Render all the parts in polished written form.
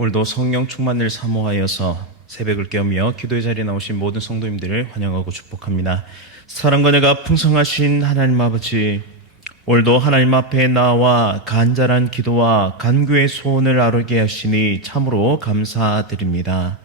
오늘도 성령 충만을 사모하여서 새벽을 깨우며 기도의 자리에 나오신 모든 성도님들을 환영하고 축복합니다. 사랑과 은혜가 풍성하신 하나님 아버지, 오늘도 하나님 앞에 나와 간절한 기도와 간구의 소원을 아뢰게 하시니 참으로 감사드립니다.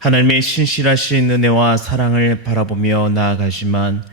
하나님의 신실하신 은혜와 사랑을 바라보며 나아가지만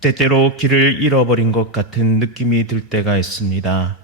때때로 길을 잃어버린 것 같은 느낌이 들 때가 있습니다.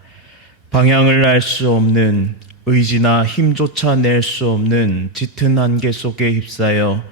방향을 알 수 없는, 의지나 힘조차 낼 수 없는 짙은 안개 속에 휩싸여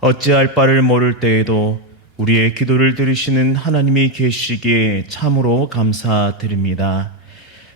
어찌할 바를 모를 때에도 우리의 기도를 들으시는 하나님이 계시기에 참으로 감사드립니다.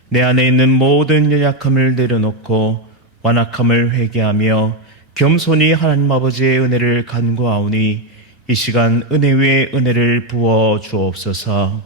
내 안에 있는 모든 연약함을 내려놓고 완악함을 회개하며 겸손히 하나님 아버지의 은혜를 간구하오니 이 시간 은혜 위에 은혜를 부어 주옵소서.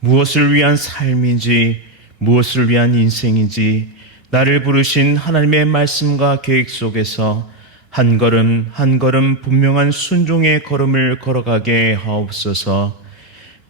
무엇을 위한 삶인지, 무엇을 위한 인생인지 나를 부르신 하나님의 말씀과 계획 속에서 한 걸음 한 걸음 분명한 순종의 걸음을 걸어가게 하옵소서.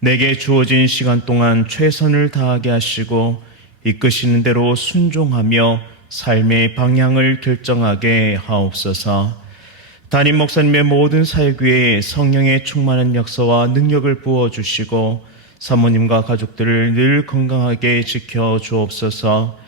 내게 주어진 시간 동안 최선을 다하게 하시고 이끄시는 대로 순종하며 삶의 방향을 결정하게 하옵소서. 담임 목사님의 모든 사역 위에 성령의 충만한 역사와 능력을 부어주시고 사모님과 가족들을 늘 건강하게 지켜주옵소서.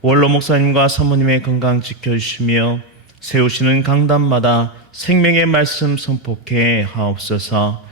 원로 목사님과 사모님의 건강 지켜주시며 세우시는 강단마다 생명의 말씀 선포케 하옵소서.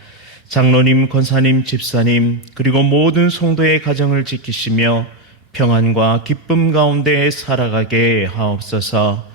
장로님, 권사님, 집사님 그리고 모든 성도의 가정을 지키시며 평안과 기쁨 가운데 살아가게 하옵소서.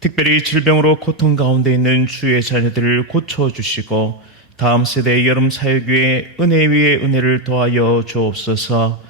특별히 질병으로 고통 가운데 있는 주의 자녀들을 고쳐주시고 다음 세대의 여름 사역 위에 은혜 위에 은혜를 더하여 주옵소서.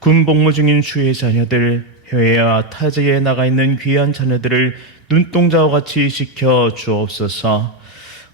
군 복무 중인 주의 자녀들, 해외와 타지에 나가 있는 귀한 자녀들을 눈동자와 같이 지켜 주옵소서.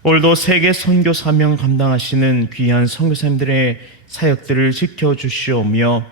오늘도 세계 선교 사명 감당하시는 귀한 선교사님들의 사역들을 지켜 주시오며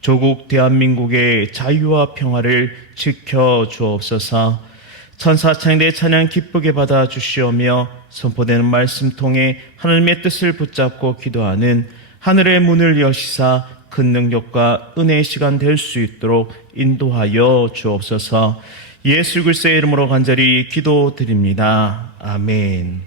조국 대한민국의 자유와 평화를 지켜 주옵소서. 천사창대 찬양 기쁘게 받아 주시오며 선포되는 말씀 통해 하나님의 뜻을 붙잡고 기도하는 하늘의 문을 여시사 큰 능력과 은혜의 시간 될 수 있도록 인도하여 주옵소서. 예수 그리스도의 이름으로 간절히 기도드립니다. 아멘.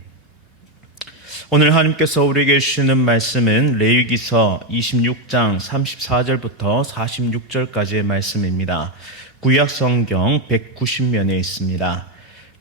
오늘 하나님께서 우리에게 주시는 말씀은 레위기서 26장 34절부터 46절까지의 말씀입니다. 구약 성경 190면에 있습니다.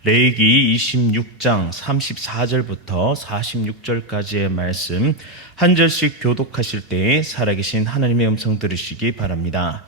레위기 26장 34절부터 46절까지의 말씀 한 절씩 교독하실 때 살아계신 하나님의 음성 들으시기 바랍니다.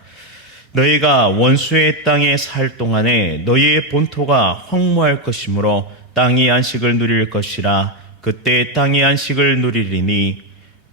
너희가 원수의 땅에 살 동안에 너희의 본토가 황무할 것이므로 땅이 안식을 누릴 것이라. 그때 땅이 안식을 누리리니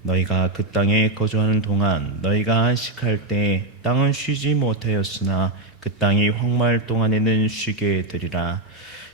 너희가 그 땅에 거주하는 동안 너희가 안식할 때 땅은 쉬지 못하였으나 그 땅이 황무할 동안에는 쉬게 되리라.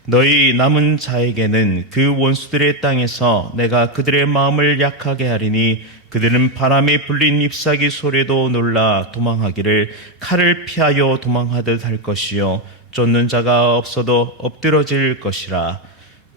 너희 남은 자에게는 그 원수들의 땅에서 내가 그들의 마음을 약하게 하리니 그들은 바람에 불린 잎사귀 소리도 놀라 도망하기를 칼을 피하여 도망하듯 할 것이요 쫓는 자가 없어도 엎드러질 것이라.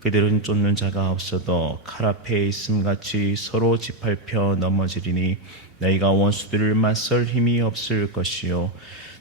그들은 쫓는 자가 없어도 칼 앞에 있음같이 서로 짓밟혀 넘어지리니 너희가 원수들을 맞설 힘이 없을 것이요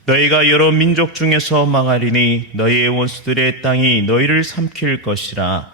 너희가 여러 민족 중에서 망하리니 너희의 원수들의 땅이 너희를 삼킬 것이라.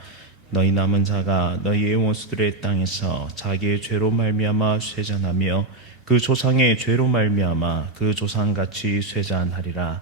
너희 남은 자가 너희의 원수들의 땅에서 자기의 죄로 말미암아 쇠잔하며 그 조상의 죄로 말미암아 그 조상같이 쇠잔하리라.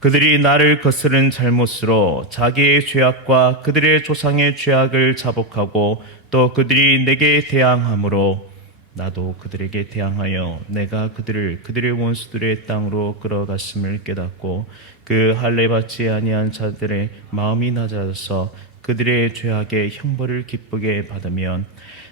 그들이 나를 거스른 잘못으로 자기의 죄악과 그들의 조상의 죄악을 자복하고 또 그들이 내게 대항함으로 나도 그들에게 대항하여 내가 그들의 원수들의 땅으로 끌어갔음을 깨닫고 그 할례받지 아니한 자들의 마음이 낮아져서 그들의 죄악의 형벌을 기쁘게 받으면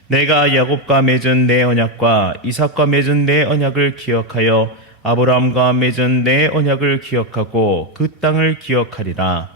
내가 야곱과 맺은 내 언약과 이삭과 맺은 내 언약을 기억하여 아브라함과 맺은 내 언약을 기억하고 그 땅을 기억하리라.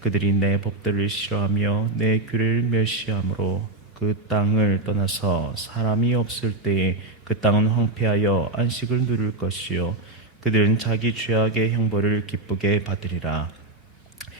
그들이 내 법들을 싫어하며 내 규례를 멸시함으로 그 땅을 떠나서 사람이 없을 때에 그 땅은 황폐하여 안식을 누릴 것이요 그들은 자기 죄악의 형벌을 기쁘게 받으리라.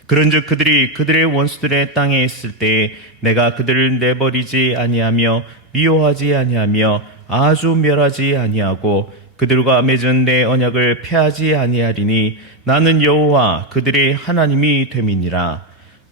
그런즉 그들이 그들의 원수들의 땅에 있을 때에 내가 그들을 내버리지 아니하며 미워하지 아니하며 아주 멸하지 아니하고 그들과 맺은 내 언약을 폐하지 아니하리니 나는 여호와 그들의 하나님이 됨이니라.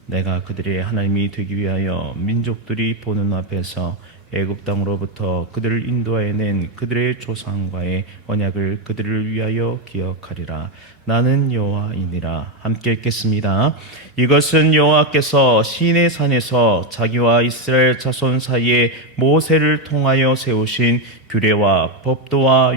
내가 그들의 하나님이 되기 위하여 민족들이 보는 앞에서 애굽 땅으로부터 그들을 인도하여 낸 그들의 조상과의 언약을 그들을 위하여 기억하리라. 나는 여호와이니라. 함께 읽겠습니다. 이것은 여호와께서 시내 산에서 자기와 이스라엘 자손 사이에 모세를 통하여 세우신 규례와 법도와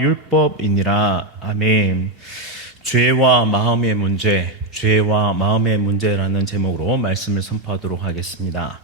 율법이니라. 아멘. 죄와 마음의 문제, 죄와 마음의 문제라는 제목으로 말씀을 선포하도록 하겠습니다.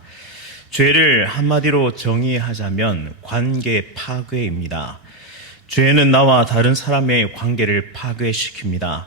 죄를 한마디로 정의하자면 관계 파괴입니다. 죄는 나와 다른 사람의 관계를 파괴시킵니다.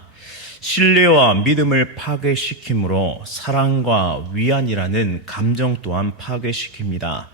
신뢰와 믿음을 파괴시키므로 사랑과 위안이라는 감정 또한 파괴시킵니다.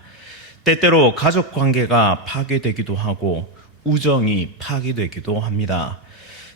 때때로 가족 관계가 파괴되기도 하고 우정이 파괴되기도 합니다.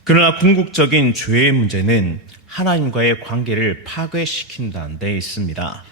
그러나 궁극적인 죄의 문제는 하나님과의 관계를 파괴시킨다는 데 있습니다.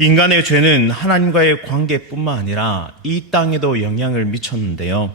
인간의 죄는 하나님과의 관계뿐만 아니라 이 땅에도 영향을 미쳤는데요.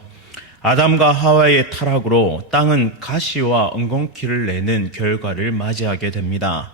아담과 하와의 타락으로 땅은 가시와 엉겅퀴를 내는 결과를 맞이하게 됩니다.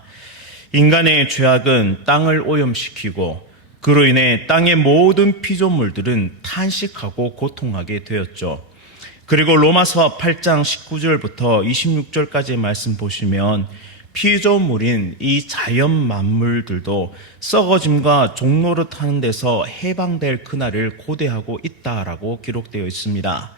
인간의 죄악은 땅을 오염시키고 그로 인해 땅의 모든 피조물들은 탄식하고 고통하게 되었죠. 그리고 로마서 8장 19절부터 26절까지의 말씀 보시면 피조물인 이 자연 만물들도 썩어짐과 종노릇하는 데서 해방될 그날을 고대하고 있다라고 기록되어 있습니다.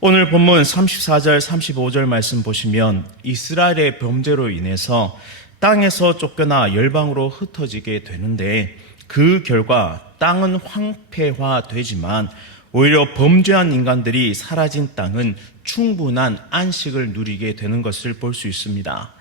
오늘 본문 34절 35절 말씀 보시면 이스라엘의 범죄로 인해서 땅에서 쫓겨나 열방으로 흩어지게 되는데 그 결과 땅은 황폐화되지만 오히려 범죄한 인간들이 사라진 땅은 충분한 안식을 누리게 되는 것을 볼 수 있습니다.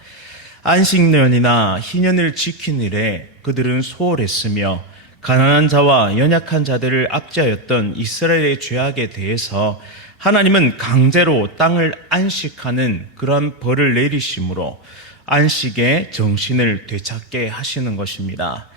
안식년이나 희년을 지킨 일에 그들은 소홀했으며 가난한 자와 연약한 자들을 압제하였던 이스라엘의 죄악에 대해서 하나님은 강제로 땅을 안식하는 그러한 벌을 내리심으로 안식의 정신을 되찾게 하시는 것입니다.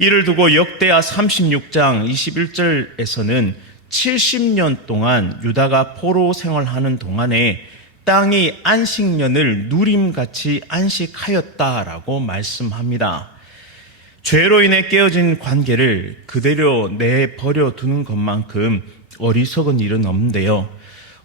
이를 두고 역대하 36장 21절에서는 70년 동안 유다가 포로 생활하는 동안에 땅이 안식년을 누림같이 안식하였다라고 말씀합니다. 죄로 인해 깨어진 관계를 그대로 내버려 두는 것만큼 어리석은 일은 없는데요.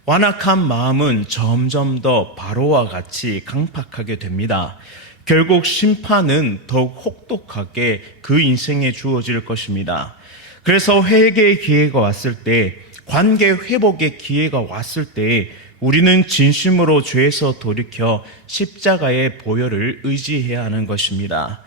완악한 마음은 점점 더 바로와 같이 강팍하게 됩니다. 결국 심판은 더욱 혹독하게 그 인생에 주어질 것입니다. 그래서 회개의 기회가 왔을 때, 관계 회복의 기회가 왔을 때 우리는 진심으로 죄에서 돌이켜 십자가의 보혈을 의지해야 하는 것입니다.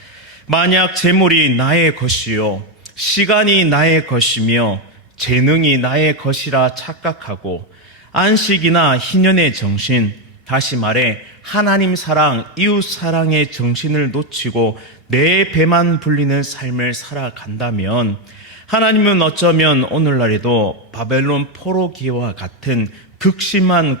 만약 재물이 나의 것이요, 시간이 나의 것이며 재능이 나의 것이라 착각하고 안식이나 희년의 정신, 다시 말해 하나님 사랑, 이웃 사랑의 정신을 놓치고 내 배만 불리는 삶을 살아간다면 하나님은 어쩌면 오늘날에도 바벨론 포로기와 같은 극심한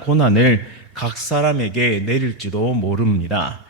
고난을 각 사람에게 내릴지도 모릅니다.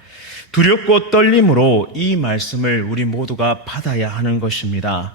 두렵고 떨림으로 이 말씀을 우리 모두가 받아야 하는 것입니다.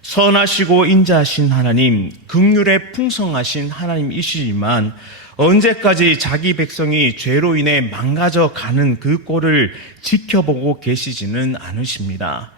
선하시고 인자하신 하나님, 긍휼에 풍성하신 하나님이시지만 언제까지 자기 백성이 죄로 인해 망가져 가는 그 꼴을 지켜보고 계시지는 않으십니다.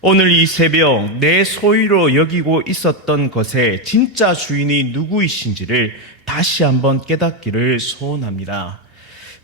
오늘 이 새벽 내 소유로 여기고 있었던 것의 진짜 주인이 누구이신지를 다시 한번 깨닫기를 소원합니다.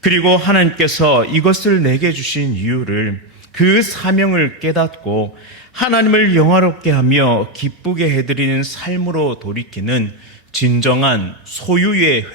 그리고 하나님께서 이것을 내게 주신 이유를, 그 사명을 깨닫고 하나님을 영화롭게 하며 기쁘게 해드리는 삶으로 돌이키는 진정한 소유의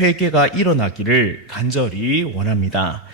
회개가 일어나기를 간절히 원합니다.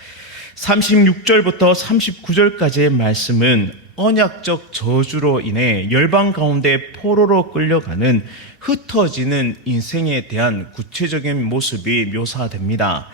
36절부터 39절까지의 말씀은 언약적 저주로 인해 열방 가운데 포로로 끌려가는 흩어지는 인생에 대한 구체적인 모습이 묘사됩니다.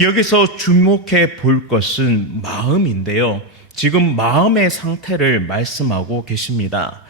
여기서 주목해 볼 것은 마음인데요. 지금 마음의 상태를 말씀하고 계십니다.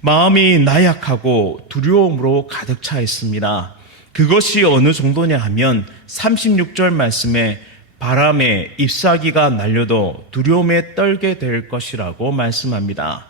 마음이 나약하고 두려움으로 가득 차 있습니다. 그것이 어느 정도냐 하면 36절 말씀에 바람에 잎사귀가 날려도 두려움에 떨게 될 것이라고 말씀합니다.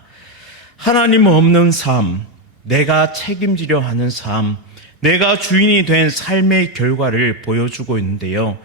하나님 없는 삶, 내가 책임지려 하는 삶, 내가 주인이 된 삶의 결과를 보여주고 있는데요.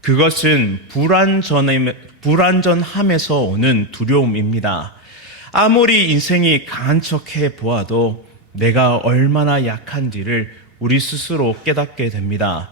그것은 불완전함에서 오는 두려움입니다. 아무리 인생이 강한 척해 보아도 내가 얼마나 약한지를 우리 스스로 깨닫게 됩니다.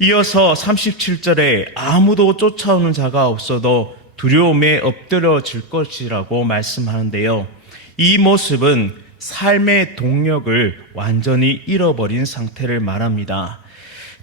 이어서 37절에 아무도 쫓아오는 자가 없어도 두려움에 엎드려질 것이라고 말씀하는데요. 이 모습은 삶의 동력을 완전히 잃어버린 상태를 말합니다.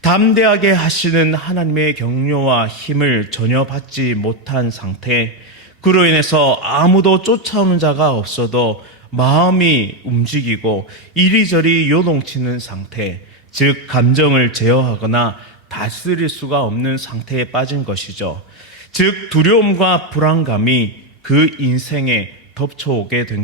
담대하게 하시는 하나님의 격려와 힘을 전혀 받지 못한 상태, 그로 인해서 아무도 쫓아오는 자가 없어도 마음이 움직이고 이리저리 요동치는 상태, 즉 감정을 제어하거나 다스릴 수가 없는 상태에 빠진 것이죠. 즉 두려움과 불안감이 그 인생에 덮쳐오게 된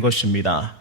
것입니다.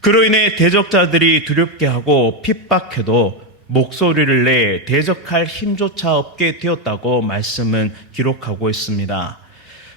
그로 인해 대적자들이 두렵게 하고 핍박해도 목소리를 내 대적할 힘조차 없게 되었다고 말씀은 기록하고 있습니다.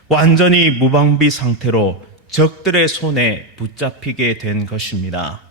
완전히 무방비 상태로 적들의 손에 붙잡히게 된 것입니다.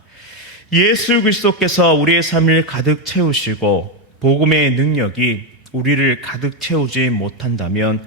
예수 그리스도께서 우리의 삶을 가득 채우시고 복음의 능력이 우리를 가득 채우지 못한다면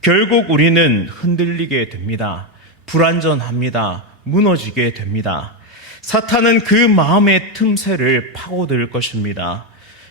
결국 우리는 흔들리게 됩니다. 불완전합니다. 무너지게 됩니다. 사탄은 그 마음의 틈새를 파고들 것입니다.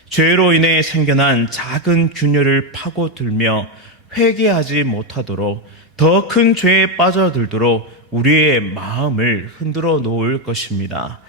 죄로 인해 생겨난 작은 균열을 파고들며 회개하지 못하도록 더 큰 죄에 빠져들도록 우리의 마음을 흔들어 놓을 것입니다.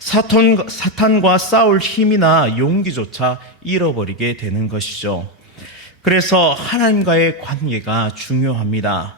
사탄과 싸울 힘이나 용기조차 잃어버리게 되는 것이죠. 그래서 하나님과의 관계가 중요합니다.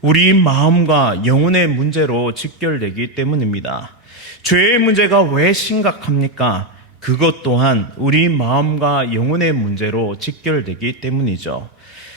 우리 마음과 영혼의 문제로 직결되기 때문입니다. 죄의 문제가 왜 심각합니까? 그것 또한 우리 마음과 영혼의 문제로 직결되기 때문이죠.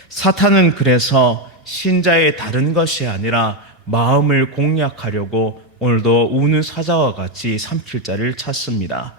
사탄은 그래서 신자의 다른 것이 아니라 마음을 공략하려고 오늘도 우는 사자와 같이 삼킬 자를 찾습니다.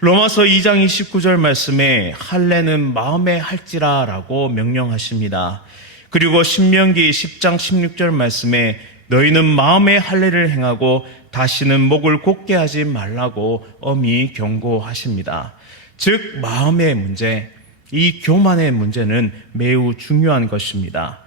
로마서 2장 29절 말씀에 할례는 마음에 할지라 라고 명령하십니다. 그리고 신명기 10장 16절 말씀에 너희는 마음의 할례를 행하고 다시는 목을 곧게 하지 말라고 엄히 경고하십니다. 즉 마음의 문제, 이 교만의 문제는 매우 중요한 것입니다.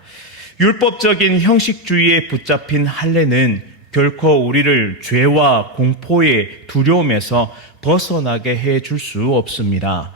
율법적인 형식주의에 붙잡힌 할례는 결코 우리를 죄와 공포의 두려움에서 벗어나게 해줄 수 없습니다.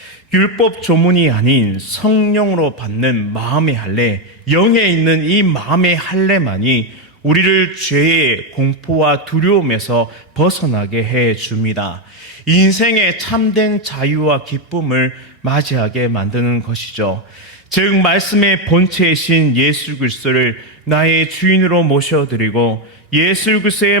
율법 조문이 아닌 성령으로 받는 마음의 할례, 영에 있는 이 마음의 할례만이 우리를 죄의 공포와 두려움에서 벗어나게 해줍니다. 인생의 참된 자유와 기쁨을 맞이하게 만드는 것이죠. 즉 말씀의 본체이신 예수 그리스도를 나의 주인으로 모셔드리고 예수 그리스도의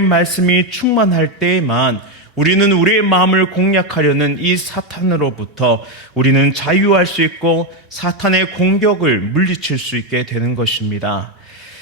말씀이 충만할 때에만 우리는 우리의 마음을 공략하려는 이 사탄으로부터 우리는 자유할 수 있고 사탄의 공격을 물리칠 수 있게 되는 것입니다.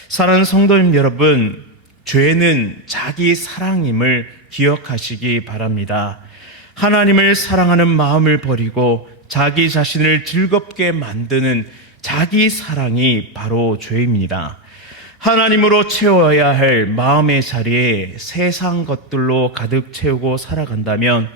사랑하는 성도님 여러분, 죄는 자기 사랑임을 기억하시기 바랍니다. 하나님을 사랑하는 마음을 버리고 자기 자신을 즐겁게 만드는 자기 사랑이 바로 죄입니다. 하나님으로 채워야 할 마음의 자리에 세상 것들로 가득 채우고 살아간다면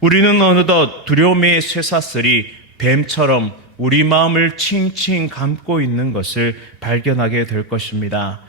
우리는 어느덧 두려움의 쇠사슬이 뱀처럼 우리 마음을 칭칭 감고 있는 것을 발견하게 될 것입니다.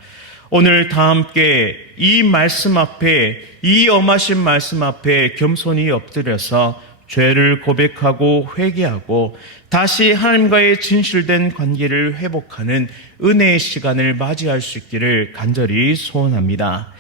오늘 다 함께 이 말씀 앞에, 이 엄하신 말씀 앞에 겸손히 엎드려서 죄를 고백하고 회개하고 다시 하나님과의 진실된 관계를 회복하는 은혜의 시간을 맞이할 수 있기를 간절히 소원합니다.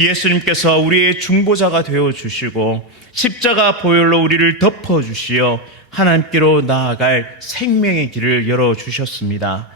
예수님께서 우리의 중보자가 되어주시고 십자가 보혈로 우리를 덮어주시어 하나님께로 나아갈 생명의 길을 열어주셨습니다.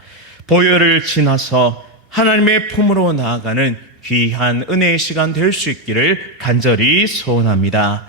보혈을 지나서 하나님의 품으로 나아가는 귀한 은혜의 시간 될 수 있기를 간절히 소원합니다.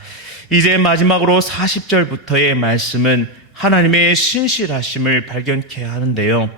이제 마지막으로 40절부터의 말씀은 하나님의 신실하심을 발견케 하는데요.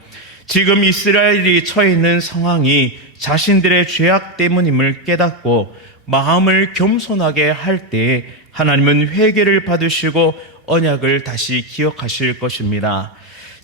지금 이스라엘이 처해 있는 상황이 자신들의 죄악 때문임을 깨닫고 마음을 겸손하게 할 때에 하나님은 회개를 받으시고 언약을 다시 기억하실 것입니다.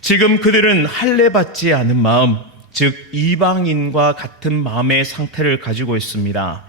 지금 그들은 할례받지 않은 마음, 즉 이방인과 같은 마음의 상태를 가지고 있습니다.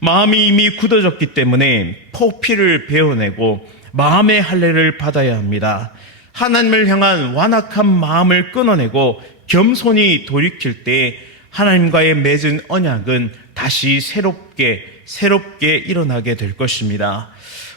마음이 이미 굳어졌기 때문에 포피를 베어내고 마음의 할례를 받아야 합니다. 하나님을 향한 완악한 마음을 끊어내고 겸손히 돌이킬 때 하나님과의 맺은 언약은 다시 새롭게 일어나게 될 것입니다.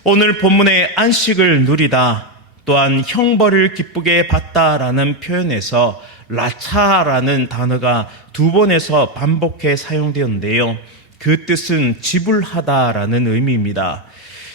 오늘 본문의 안식을 누리다, 또한 형벌을 기쁘게 받다라는 표현에서 라차라는 단어가 2번에서 반복해 사용되었는데요. 그 뜻은 지불하다라는 의미입니다.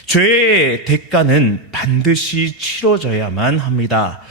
죄의 대가는 반드시 치러져야만 합니다.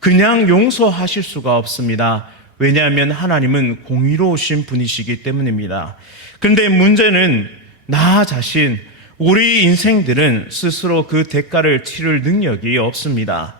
그냥 용서하실 수가 없습니다. 왜냐하면 하나님은 공의로우신 분이시기 때문입니다. 그런데 문제는 나 자신, 우리 인생들은 스스로 그 대가를 치를 능력이 없습니다.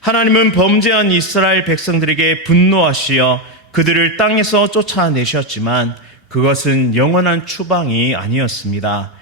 하나님은 범죄한 이스라엘 백성들에게 분노하시어 그들을 땅에서 쫓아내셨지만 그것은 영원한 추방이 아니었습니다.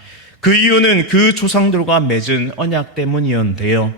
그 이유는 그 조상들과 맺은 언약 때문이었는데요.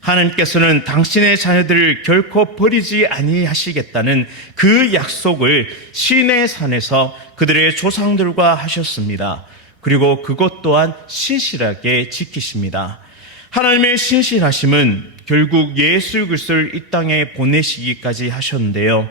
하나님께서는 당신의 자녀들을 결코 버리지 아니하시겠다는 그 약속을 시내 산에서 그들의 조상들과 하셨습니다. 그리고 그것 또한 신실하게 지키십니다. 하나님의 신실하심은 결국 예수 그리스도를 이 땅에 보내시기까지 하셨는데요.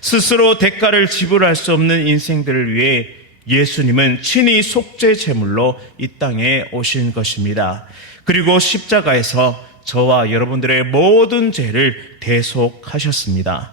스스로 대가를 지불할 수 없는 인생들을 위해 예수님은 친히 속죄 제물로 이 땅에 오신 것입니다. 그리고 십자가에서 저와 여러분들의 모든 죄를 대속하셨습니다.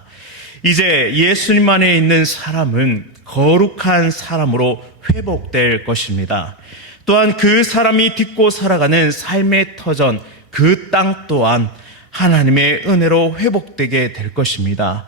이제 예수님 안에 있는 사람은 거룩한 사람으로 회복될 것입니다. 또한 그 사람이 딛고 살아가는 삶의 터전, 그 땅 또한 하나님의 은혜로 회복되게 될 것입니다.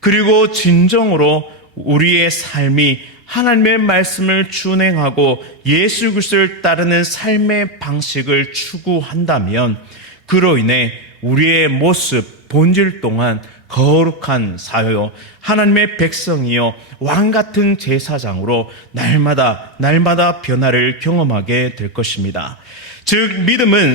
그리고 진정으로 우리의 삶이 하나님의 말씀을 준행하고 예수 그리스도를 따르는 삶의 방식을 추구한다면 그로 인해 우리의 모습, 본질 동안 거룩한 사회요, 하나님의 백성이요, 왕같은 제사장으로 날마다 변화를 경험하게 될 것입니다. 즉 믿음은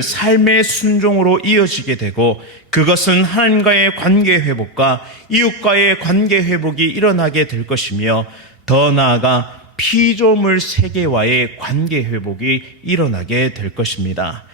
삶의 순종으로 이어지게 되고 그것은 하나님과의 관계 회복과 이웃과의 관계 회복이 일어나게 될 것이며 더 나아가 피조물 세계와의 관계 회복이 일어나게 될 것입니다.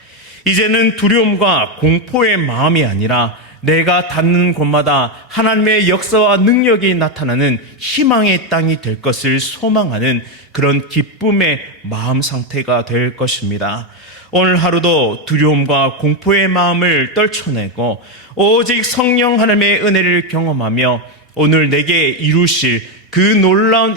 이제는 두려움과 공포의 마음이 아니라 내가 닿는 곳마다 하나님의 역사와 능력이 나타나는 희망의 땅이 될 것을 소망하는 그런 기쁨의 마음 상태가 될 것입니다. 오늘 하루도 두려움과 공포의 마음을 떨쳐내고 오직 성령 하나님의 은혜를 경험하며 오늘 내게 이루실 그 놀라운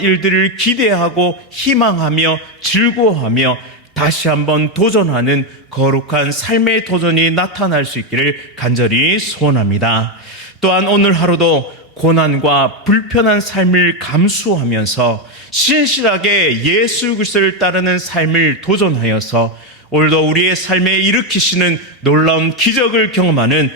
일들을 기대하고 희망하며 즐거워하며 다시 한번 도전하는 거룩한 삶의 도전이 나타날 수 있기를 간절히 소원합니다. 또한 오늘 하루도 고난과 불편한 삶을 감수하면서 신실하게 예수 그리스도를 따르는 삶을 도전하여서 오늘도 우리의 삶에 일으키시는 놀라운 기적을 경험하는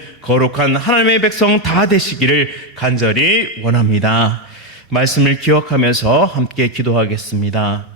거룩한 하나님의 백성 다 되시기를 간절히 원합니다. 말씀을 기억하면서 함께 기도하겠습니다.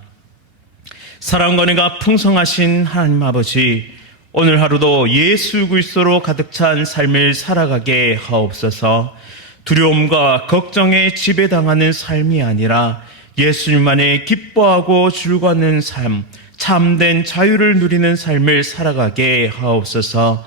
사랑과 은혜가 풍성하신 하나님 아버지, 오늘 하루도 예수 그리스도로 가득 찬 삶을 살아가게 하옵소서. 두려움과 걱정에 지배당하는 삶이 아니라 예수님만에 기뻐하고 즐거워하는 삶, 참된 자유를 누리는 삶을 살아가게 하옵소서.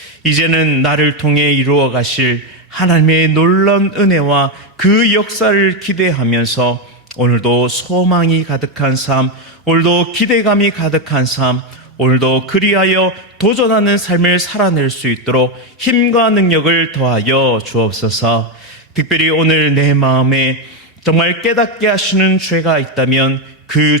이제는 나를 통해 이루어 가실 하나님의 놀라운 은혜와 그 역사를 기대하면서 오늘도 소망이 가득한 삶, 오늘도 기대감이 가득한 삶, 오늘도 그리하여 도전하는 삶을 살아낼 수 있도록 힘과 능력을 더하여 주옵소서. 특별히 오늘 내 마음에 정말 깨닫게 하시는 죄가 있다면 그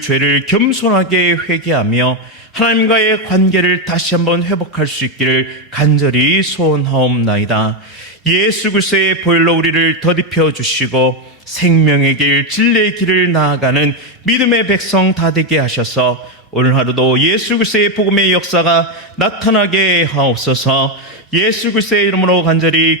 죄를 겸손하게 회개하며 하나님과의 관계를 다시 한번 회복할 수 있기를 간절히 소원하옵나이다. 예수 그리스도의 보혈로 우리를 덧입혀 주시고 생명의 길, 진리의 길을 나아가는 믿음의 백성 다 되게 하셔서 오늘 하루도 예수 그리스도의 복음의 역사가 나타나게 하옵소서. 예수 그리스도의 이름으로 간절히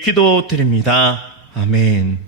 기도드립니다. 아멘.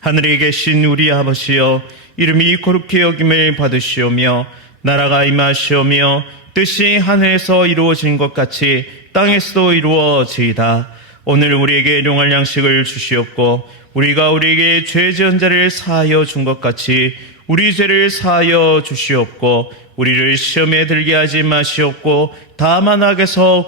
하늘에 계신 우리 아버지여, 이름이 거룩히 여김을 받으시오며 나라가 임하시오며 뜻이 하늘에서 이루어진 것 같이 땅에서도 이루어지이다. 오늘 우리에게 일용할 양식을 주시옵고 우리가 우리에게 죄 지은 자를 사하여 준 것 같이 우리 죄를 사하여 주시옵고 우리를 시험에 들게 하지 마시옵고 다만 악에서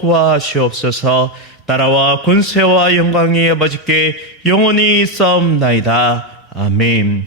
구하시옵소서. 나라와 권세와 영광이 아버지께 영원히 있사옵나이다. 아멘.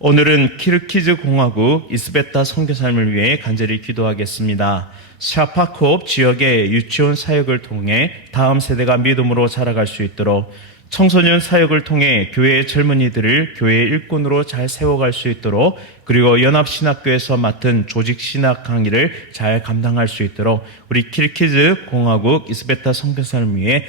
오늘은 키르키즈 공화국 이스베타 선교사님을 위해 간절히 기도하겠습니다. 샤파콥 지역의 유치원 사역을 통해 다음 세대가 믿음으로 자라갈 수 있도록, 청소년 사역을 통해 교회의 젊은이들을 교회의 일꾼으로 잘 세워갈 수 있도록, 그리고 연합신학교에서 맡은 조직신학 강의를 잘 감당할 수 있도록 우리 키르키즈 공화국 이스베타 선교사님을 위해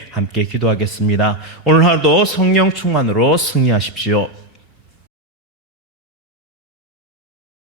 함께 기도하겠습니다. 오늘 하루도 성령 충만으로 승리하십시오.